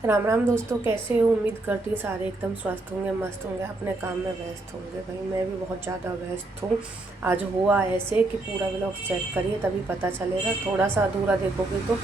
राम राम दोस्तों, कैसे हो? उम्मीद करती हूँ सारे एकदम स्वस्थ होंगे, मस्त होंगे, अपने काम में व्यस्त होंगे। भाई मैं भी बहुत ज़्यादा व्यस्त हूँ। आज हुआ ऐसे कि पूरा व्लॉग चेक करिए तभी पता चलेगा। थोड़ा सा अधूरा देखोगे तो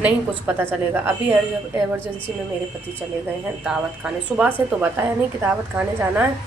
नहीं कुछ पता चलेगा। अभी एमरजेंसी में मेरे पति चले गए हैं दावत खाने। सुबह से तो बताया नहीं कि दावत खाने जाना है,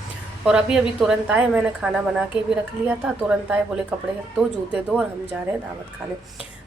और अभी अभी तुरंत आए। मैंने खाना बना के भी रख लिया था। तुरंत आए, बोले कपड़े दो, जूते दो, और हम जा रहे हैं दावत खाने।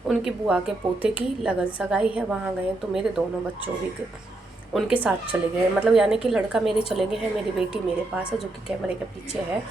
उनकी बुआ के पोते की लगन सगाई है, वहाँ गए। तो मेरे दोनों बच्चों भी उनके साथ चले गए, मतलब यानी कि लड़का मेरे चले गए हैं, मेरी बेटी मेरे पास है जो कि कैमरे के पीछे है।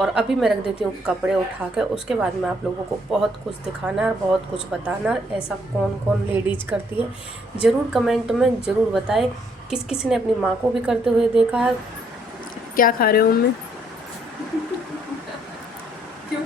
और अभी मैं रख देती हूँ कपड़े उठा कर, उसके बाद में आप लोगों को बहुत कुछ दिखाना और बहुत कुछ बताना। ऐसा कौन कौन लेडीज करती है ज़रूर कमेंट में ज़रूर बताएं। किस किस ने अपनी माँ को भी करते हुए देखा है। क्या खा रहे हो मम्मी? क्यों?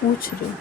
पूछ रही हूँ।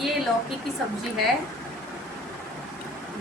ये लौकी की सब्जी है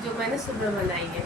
जो मैंने सुबह बनाई है।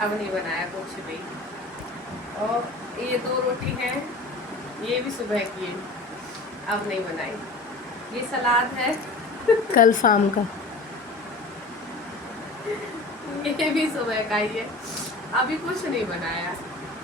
अब नहीं बनाया कुछ भी। और ये 2 रोटी है, ये भी सुबह की है, अब नहीं बनाई। ये सलाद है कल फार्म का। ये भी सुबह का ही है। अभी कुछ नहीं बनाया।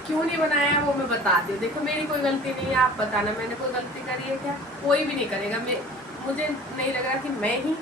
क्यों नहीं बनाया वो मैं बताती हूँ। देखो मेरी कोई गलती नहीं है, आप बताना मैंने कोई गलती करी है क्या? कोई भी नहीं करेगा। मुझे नहीं लग रहा कि मैं ही,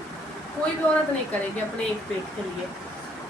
कोई भी औरत नहीं करेगी अपने एक पेट के लिए।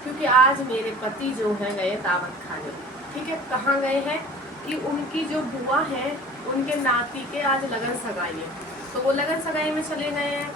क्योंकि आज मेरे पति जो है गए दावत खाने। ठीक है, कहाँ गए हैं कि उनकी जो बुआ है उनके नाती के आज लगन सगाई है, तो वो लगन सगाई में चले गए हैं।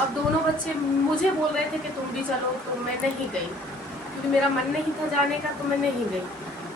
अब दोनों बच्चे मुझे बोल रहे थे कि तुम भी चलो, तो मैं नहीं गई क्योंकि मेरा मन नहीं था जाने का, तो मैं नहीं गई।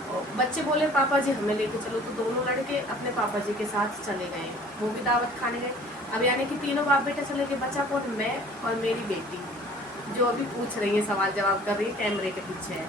और बच्चे बोले पापा जी हमें लेके चलो, तो दोनों लड़के अपने पापा जी के साथ चले गए, वो भी दावत खाने गए। अब यानी कि तीनों बाप बेटा चले गए, बचा कौन? मैं और मेरी बेटी जो अभी पूछ रही है, सवाल जवाब कर रही है, कैमरे के पीछे है।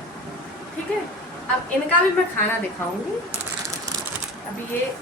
ठीक है, अब इनका भी मैं खाना दिखाऊंगी। अभी ये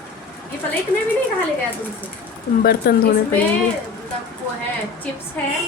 प्लेट में भी नहीं खा ले गया तुमसे। बर्तन धोने पड़ेंगे। इसमें वो है चिप्स है,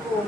वो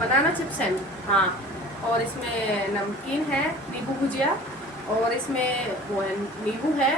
बनाना चिप्स है। हाँ, और इसमें नमकीन है, नींबू भुजिया, और इसमें वो है नींबू है,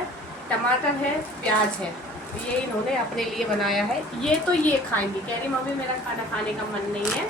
टमाटर है, प्याज है। तो ये इन्होंने अपने लिए बनाया है। ये तो ये खाएंगी, कह रही मम्मी मेरा खाना खाने का मन नहीं है,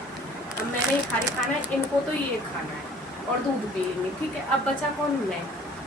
अब मैंने ये खाली खाना है, इनको तो ये खाना है और दूध पी लेंगे। ठीक है, अब बचा कौन? मैं।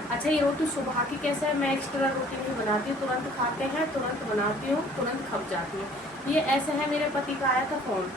अच्छा, ये रोटी सुबह की कैसे है? मैं एक्स्ट्रा रोटी नहीं बनाती हूँ, तुरंत खाते हैं, तुरंत बनाती हूँ, तुरंत खप जाती है। ये ऐसे है, मेरे पति का आया था फ़ोन,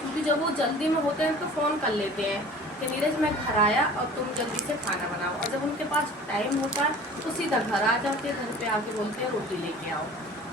क्योंकि जब वो जल्दी में होते हैं तो फ़ोन कर लेते हैं कि नीरज मैं घर आया और तुम जल्दी से खाना बनाओ। और जब उनके पास टाइम होता है तो सीधा घर आ जाते हैं, घर पे आके बोलते हैं रोटी लेके आओ।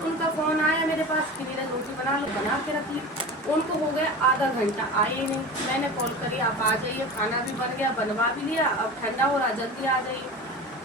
उनका फ़ोन आया मेरे पास कि नीरज रोटी बना लो, बना के रख ली। उनको हो गया आधा घंटा, आए ही नहीं। मैंने कॉल करी आप आ जाइए, खाना भी बन गया, बनवा भी लिया, अब ठंडा हो रहा, जल्दी आ जाइए।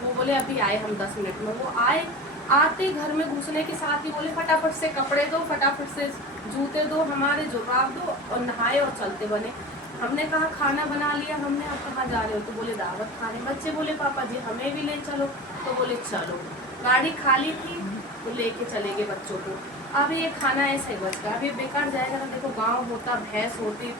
वो बोले अभी आए हम 10 मिनट में। वो आए, आते ही घर में घुसने के साथ ही बोले फटाफट से कपड़े दो, फटाफट से जूते दो, हमारे जुराब दो, और नहाए और चलते बने। हमने कहा खाना बना लिया हमने, अब कहाँ जा रहे हो? तो बोले दावत खाने। बच्चे बोले पापा जी हमें भी ले चलो, तो बोले चलो। गाड़ी खाली थी तो लेके चले गए बच्चों को। अब ये खाना ऐसे ही बच गया, अब ये बेकार जाएगा ना। देखो गाँव होता, भैंस होती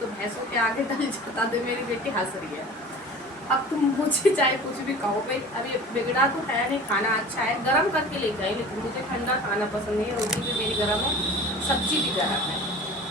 तो भैंसों के आगे डल जाता। तो मेरी बेटी हंस रही है। अब तुम मुझे चाहे कुछ भी कहो भाई, अब ये बिगड़ा तो है नहीं, खाना अच्छा है, गरम करके लेके आई, लेकिन मुझे ठंडा खाना पसंद नहीं है। रोटी भी मेरी गरम है, सब्जी भी गरम है,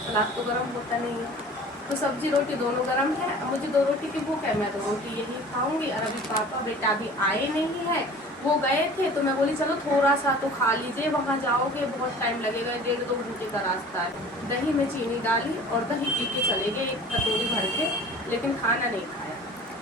सलाद तो गरम होता नहीं है। तो सब्जी रोटी दोनों गरम है। अब मुझे 2 रोटी की भूख है, मैं तो रोटी यही खाऊंगी। और अभी पापा बेटा अभी आए नहीं है, वो गए थे, तो मैं बोली चलो थोड़ा सा तो खा लीजिए, वहाँ जाओगे बहुत टाइम लगेगा, 1.5-2 घंटे का रास्ता है। दही में चीनी डाली और दही पी के चले गए, एक कटोरी भर के, लेकिन खाना नहीं खाया।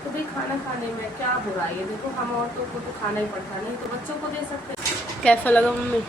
तो भाई खाना खाने में क्या बुराई है? देखो हम औरतों को तो खाना ही पड़ता, नहीं तो बच्चों को दे सकते हैं। कैसा लगा मम्मी?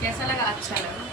कैसा लगा? अच्छा लगा।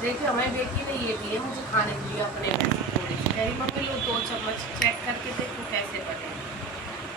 देखिए हमारी बेटी ने ये दिए मुझे खाने के लिए अपने पैसे थोड़ी सी, कह रही मम्मी लो 2 चम्मच चेक करके देखो कैसे बने।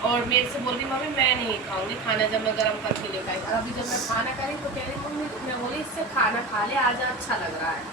और मेरे से बोल रही मम्मी मैं नहीं खाऊंगी खाना, जब मैं गर्म करके लेकर आई। और अभी जब मैं खाना करी तो कह रही मम्मी, मैं बोली इससे खाना खा ले, आज अच्छा लग रहा है।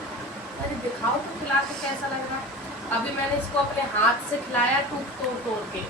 अरे दिखाओ तो खिला के कैसा लग रहा है। अभी मैंने इसको अपने हाथ से खिलाया, टूट तोड़ तोड़ के।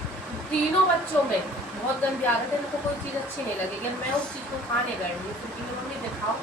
तीनों बच्चों में बहुत गंदी आदत है, इनको कोई चीज़ अच्छी नहीं लगेगी, मैं उस चीज़ को खाने गई तो मम्मी दिखाओ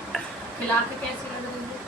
खिला के कैसी लग रही है।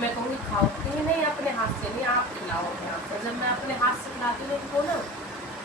मैं कहूँगी खाओ, कहीं नहीं अपने हाथ से नहीं, आप खिलाओ अपने हाथ से। जब मैं अपने हाथ से खिलाती हूँ इनको ना,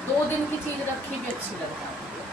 2 दिन की चीज़ रखी भी अच्छी लग जाती है।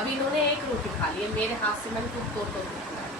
अभी इन्होंने 1 रोटी खा ली है मेरे हाथ से, मैंने टूट तोड़ तोड़ के खिलाई।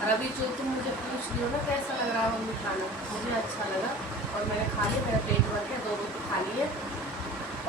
और अभी जो तुम मुझे पूछ रही हो ना कैसा लग रहा है मम्मी खाना, मुझे अच्छा लगा और मैंने खा लिया, मेरा पेट भर के 2 रोटी खा ली है। है।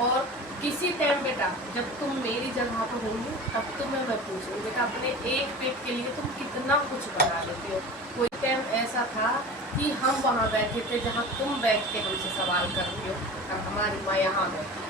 और किसी टाइम बेटा जब तुम मेरी जगह पर होंगी तब तुम्हें मैं पूछूंगी बेटा अपने एक पेट के लिए तुम कितना कुछ बना लेते हो। कोई टाइम ऐसा था कि हम वहाँ बैठे थे जहाँ तुम बैठ के हमसे सवाल कर रही हो, और हमारी माँ यहाँ बैठी।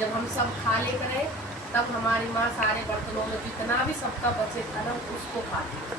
जब हम सब खा ले गए तब हमारी माँ सारे बर्तनों में जितना भी सबका बचे था ना उसको खाती थी।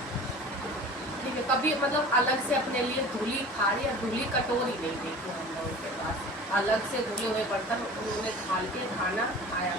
ठीक है, कभी मतलब अलग से अपने लिए धुली थाली या धुली कटोरी नहीं देखी हम लोगों के पास। अलग से धुले हुए बर्तन उन्होंने खा के खाना खाया।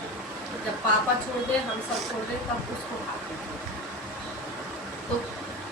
तो जब पापा छोड़ दे हम सब छोड़ दे तब उसको खाते थे। तो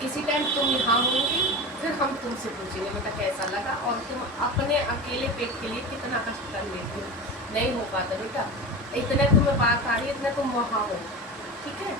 किसी टाइम तुम यहाँ होंगी फिर हम तुमसे पूछेंगे बेटा कैसा लगा और तुम अपने अकेले पेट के लिए कितना कष्ट कर लेती हो। नहीं हो पाता बेटा, इतने तुम्हें बात आ रही है इतने तुम वहाँ हो। ठीक है,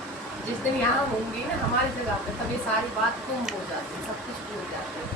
जिस दिन यहाँ होंगी ना हमारी जगह पे तब ये सारी बात तुम हो जाती, सब कुछ भूल जाते।